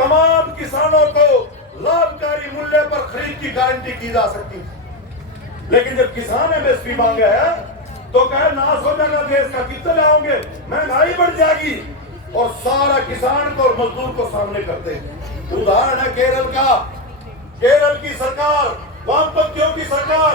तमाम किसानों को लाभकारी मूल्य पर खरीद की गारंटी की जा सकती है। लेकिन जब किसान एमएसपी मांगे है तो कहे नाश हो जाएगा देश का, कितने लाओगे, महंगाई बढ़ जाएगी, और सारा किसान को और मजदूर को सामने करते हैं। उदाहरण है केरल का। केरल की सरकार, वामपंथियों की सरकार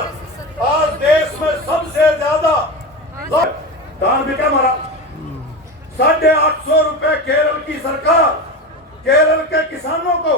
आज देश में सबसे ज्यादा धान बिका मारा। 850 रुपए केरल की सरकार केरल के किसानों को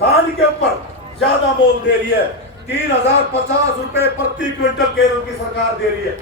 धान के ऊपर ज्यादा मोल दे रही है। 3050 रुपए प्रति क्विंटल केरल की सरकार दे रही है।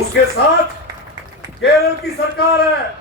उसके साथ केरल की सरकार है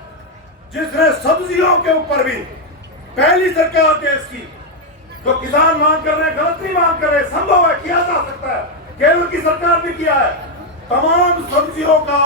जिसने सब्जियों के ऊपर भी पहली सरकार देश की, जो किसान मांग कर रहे हैं, गलत नहीं मांग कर रहे, संभव है, किया जा सकता है, केरल की सरकार ने किया है। तमाम सब्जियों का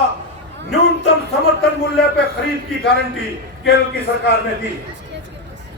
न्यूनतम समर्थन मूल्य पे खरीद की गारंटी केरल की सरकार ने दी।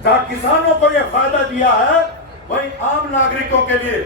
जहां किसानों को यह फायदा दिया है, वहीं आम नागरिकों के लिए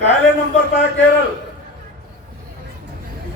पहले नंबर पर है केरल।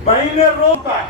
महीने रोज है,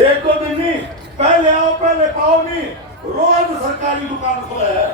एक दो दिन नहीं, पहले आओ पहले पाओ नहीं, रोज सरकारी दुकान खुले है।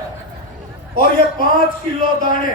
और ये 5 किलो दाने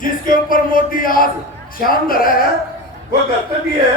जिसके ऊपर मोदी आज शान धरा है, वो घर भी है,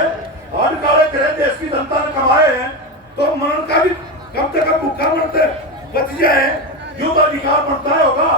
हाथ काले करे, देश की जनता ने कमाए हैं, तो मरण का भी कब तक भूखा मरते बच जाए, यूं तो अधिकार बनता है होगा।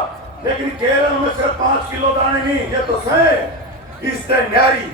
लेकिन केरल में सिर्फ 5 किलो दाने नहीं, ये तो सही इससे न्यारी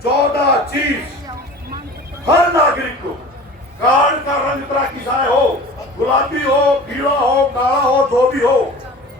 14 चीज हर नागरिक को, कार्ड का रंग तरह की चाहे हो, गुलाबी हो, पीला हो, काला हो, जो भी हो,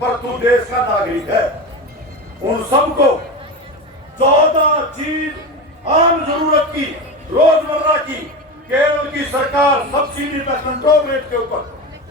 पर तू देश का नागरिक है। उन सबको 14 चीज आम जरूरत की, रोजमर्रा की, केरल की सरकार सब्सिडी पर कंट्रोल रेट के ऊपर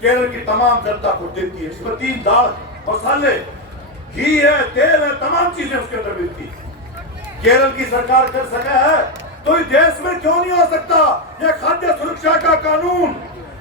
केरल की तमाम जनता को देती है। इसमें 3 दाल, मसाले, घी है, तेल है, तमाम चीजें उसके अंदर मिलती है। केरल की सरकार कर सका है तो इस देश में क्यों नहीं हो सकता? यह खाद्य सुरक्षा का कानून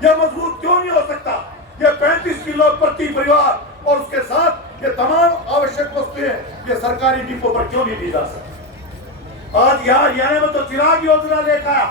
यह मजबूत क्यों नहीं हो सकता? यह 35 किलो प्रति परिवार और उसके साथ ये तमाम आवश्यक वस्तुएं ये सरकारी डिपो पर क्यों नहीं दी जा सकती? आज यहाँ हरियाणा में तो चिराग योजना लेकर आया,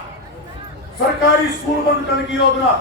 सरकारी स्कूल बंद करने की योजना।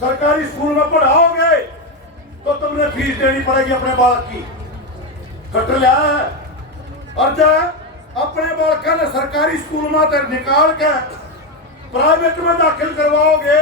सरकारी स्कूल में पढ़ाओगे तो तुमने फीस देनी पड़ेगी अपने बालक की, कट लिया है। और जब अपने बालक ने सरकारी स्कूल में निकाल के प्राइवेट में दाखिल करवाओगे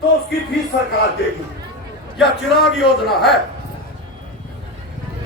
तो उसकी फीस सरकार देगी। यह चिराग योजना है।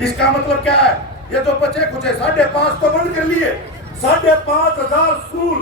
इसका मतलब क्या है? ये तो बचे कुछ 5.5 तो बंद कर लिए, 5,500 स्कूल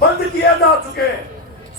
बंद किए जा चुके हैं,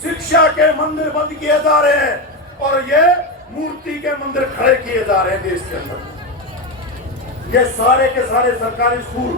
शिक्षा के मंदिर बंद किए जा रहे हैं, और ये मूर्ति के मंदिर खड़े किए जा रहे हैं देश के अंदर। ये सारे के सारे सरकारी स्कूल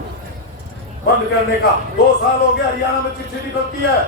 बंद करने का 2 साल हो गया। हरियाणा में चिट्ठी निकलती है,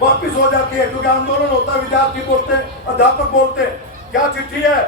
वापिस हो जाती है, क्योंकि आंदोलन होता है, विद्यार्थी बोलते हैं, अध्यापक बोलते हैं। क्या चिट्ठी है?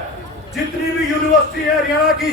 जितनी भी यूनिवर्सिटी है हरियाणा की,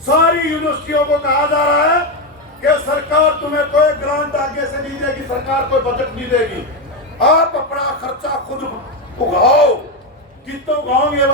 सारी यूनिवर्सिटियों को कहा जा रहा है कि सरकार तुम्हें कोई ग्रांट आगे से नहीं देगी, सरकार कोई बजट नहीं देगी, आप अपना खर्चा खुद उगाओ। कितना उगाओगे?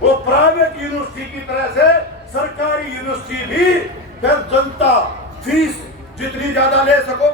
वो प्राइवेट यूनिवर्सिटी की तरह से सरकारी यूनिवर्सिटी भी फिर जनता फीस जितनी ज्यादा ले सको।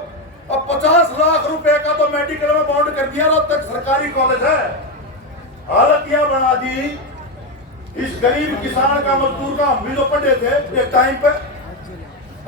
अब 50 लाख रुपए का तो मेडिकल में बॉन्ड कर दिया, अब तक सरकारी कॉलेज है। हालत यह बना दी इस गरीब किसान का, मजदूर का। हम भी जो पढ़े थे एक टाइम पे,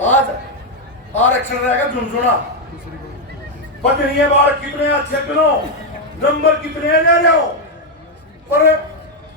आज आरक्षण रहेगा झुनझुना। पढ़नी बार कितने अच्छे गिनो, नंबर कितने ले जाओ, पर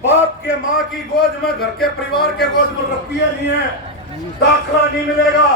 बाप के माँ की गोद में, घर के परिवार के गोद में रुपये नहीं है, दाखिला नहीं मिलेगा।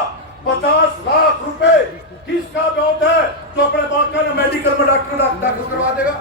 50 लाख रुपए किसका बहुत है जो अपने बालक ने मेडिकल में डॉक्टर दाखिल करवा देगा?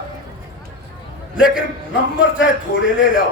लेकिन नंबर चाहे थोड़े ले जाओ,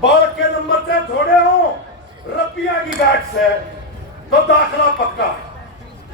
बालक के नंबर चाहे थोड़े हो, रुपया की गाठ से तो दाखिला पक्का,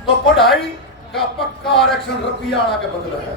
तो पढ़ाई का पक्का आरक्षण रुपया के बदले है।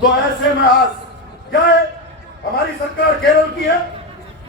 तो ऐसे में आज क्या है, हमारी सरकार केरल की है,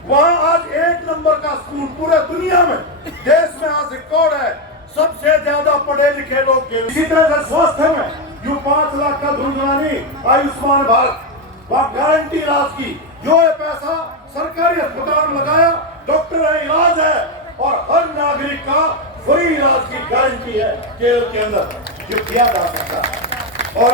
वहां आज 1 नंबर का स्कूल पूरे दुनिया में, देश में आज रिकॉर्ड है, सबसे ज्यादा पढ़े लिखे लोग। इसी तरह से स्वास्थ्य में जो 5 लाख का धुंधलानी आयुष्मान भारत, वह गारंटी इलाज की, जो ये पैसा सरकारी अस्पताल में लगाया, डॉक्टर है, इलाज है, और हर नागरिक का फ्री इलाज की गारंटी है केरल के अंदर, जो किया जा सकता है। और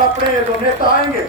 अपने जो नेता आएंगे,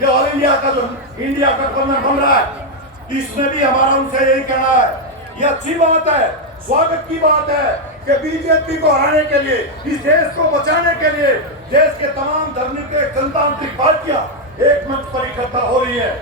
ये ऑल इंडिया का जो इंडिया गठबंधन बन रहा है, इसमें भी हमारा उनसे यही कहना है, ये अच्छी बात है, स्वागत की बात है कि बीजेपी को हराने के लिए, इस देश को बचाने के लिए देश के तमाम धर्मनिरपेक्ष जनतांत्रिक पार्टियां एक मंच पर इकट्ठा हो रही है।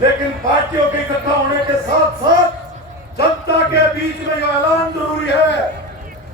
लेकिन पार्टियों के इकट्ठा होने के साथ साथ जनता के बीच में यह ऐलान जरूरी है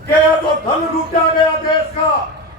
कि जो धन लूटा गया देश का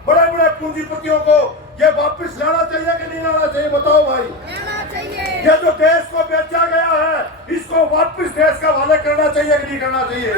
बड़े बड़े पूंजीपतियों को, ये वापस लाना चाहिए कि नहीं लाना चाहिए? बताओ भाई। लेना चाहिए। ये जो देश को बेचा गया है, इसको वापस देश का वाले करना चाहिए कि नहीं करना चाहिए?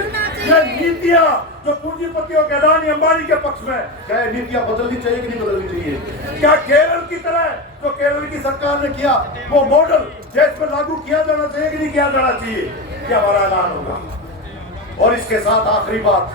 ये नीतियां जो पूंजीपतियों के, अडानी अंबानी के पक्ष में, क्या नीतियां बदलनी चाहिए कि नहीं बदलनी चाहिए? क्या केरल की तरह जो केरल की सरकार ने किया वो मॉडल देश में लागू किया जाना चाहिए कि नहीं किया जाना चाहिए? क्या हमारा ऐलान होगा। और इसके साथ आखिरी बात,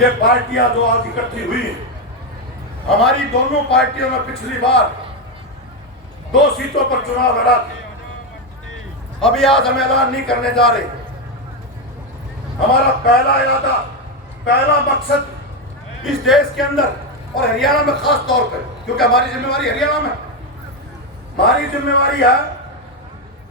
ये पार्टियां जो आज इकट्ठी हुई, हमारी दोनों पार्टियों ने पिछली बार 2 सीटों पर चुनाव लड़ा था। अभी आज हम ऐलान नहीं करने जा रहे। हमारा पहला इरादा, पहला मकसद इस देश के अंदर और हरियाणा में खास तौर पर, क्योंकि हमारी जिम्मेवारी हरियाणा में, हमारी जिम्मेवारी है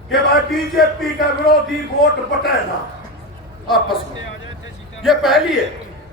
कि भाई बीजेपी का विरोधी वोट बटे ना आपस में। ये पहली है,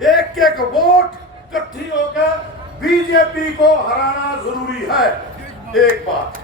एक एक वोट इकट्ठी होकर बीजेपी को हराना जरूरी है, एक बात।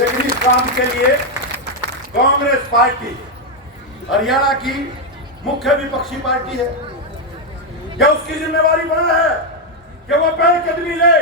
लेकिन इस काम के लिए कांग्रेस पार्टी हरियाणा की मुख्य विपक्षी पार्टी है, क्या उसकी जिम्मेवारी बना है कि वो पहल कदमी ले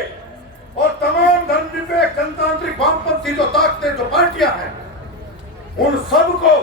और तमाम धर्मनिरपेक्ष जनतांत्रिक वामपंथी जो ताकतें, जो पार्टियां हैं, उन सबको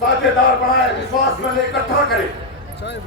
साझेदार बनाए, विश्वास में ले, इकट्ठा करे।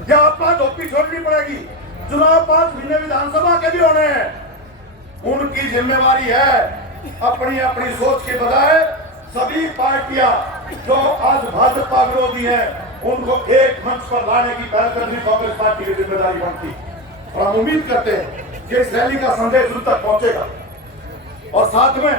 या आपका धोपी छोड़नी पड़ेगी। चुनाव 5 महीने विधानसभा के भी होने हैं। उनकी जिम्मेवारी है अपनी अपनी सोच के बजाय सभी पार्टियां जो आज भाजपा विरोधी हैं, उनको एक मंच पर लाने की पहलकदमी कांग्रेस पार्टी की जिम्मेदारी बनती। और हम उम्मीद करते हैं कि इस रैली का संदेश उन तक पहुंचेगा। और साथ में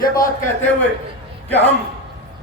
ये बात कहते हुए कि हम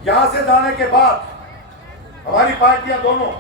यहां से जाने के बाद हमारी पार्टियां दोनों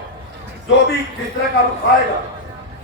जो भी जिस तरह का रुख आएगा,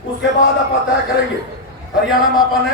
उसके बाद आप तय करेंगे हरियाणा में आपने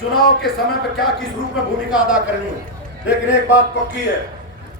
चुनाव के समय पर क्या किस रूप में भूमिका अदा करनी है। लेकिन एक बात पक्की है,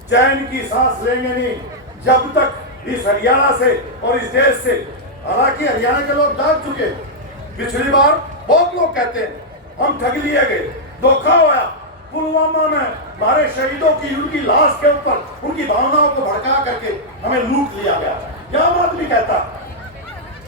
चैन की सांस लेंगे नहीं जब तक इस हरियाणा से और इस देश से, हालांकि हरियाणा के लोग जाग चुके, पिछली बार बहुत लोग कहते हैं हम ठग लिए गए, धोखा हुआ, पुलवामा में हमारे शहीदों की, उनकी लाश के ऊपर उनकी भावनाओं को भड़का करके हमें लूट लिया गया। क्या बात भी कहता,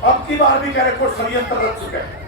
अब की बार भी कह रहे कुछ षड्यंत्र रच चुके हैं।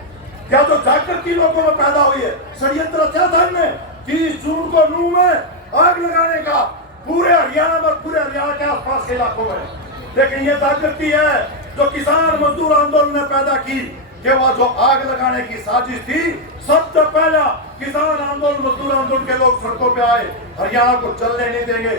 क्या तो जागृति लोगों में पैदा हुई है, षड्यंत्र रचा था हमने 30 जून को नूह में आग लगाने का, पूरे हरियाणा में, पूरे हरियाणा के आसपास के इलाकों में। लेकिन ये जागृति है जो किसान मजदूर आंदोलन ने पैदा की, कि वह जो आग लगाने की साजिश थी, सबसे पहला किसान आंदोलन, मजदूर आंदोलन के लोग सड़कों पे आए, हरियाणा को चलने नहीं देंगे।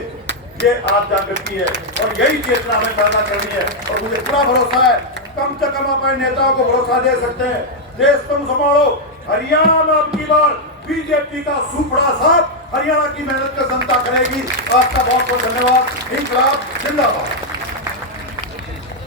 ये आज जागृति है और यही चेतना हमें पैदा करनी है। और मुझे पूरा भरोसा है, कम से कम अपने नेताओं को भरोसा दे सकते हैं, देश तुम संभालो। हरियाणा में अब की बार बीजेपी का सुपड़ा साथ हरियाणा की मेहनत का जनता करेगी। आपका बहुत बहुत धन्यवाद। इंकलाब जिंदाबाद।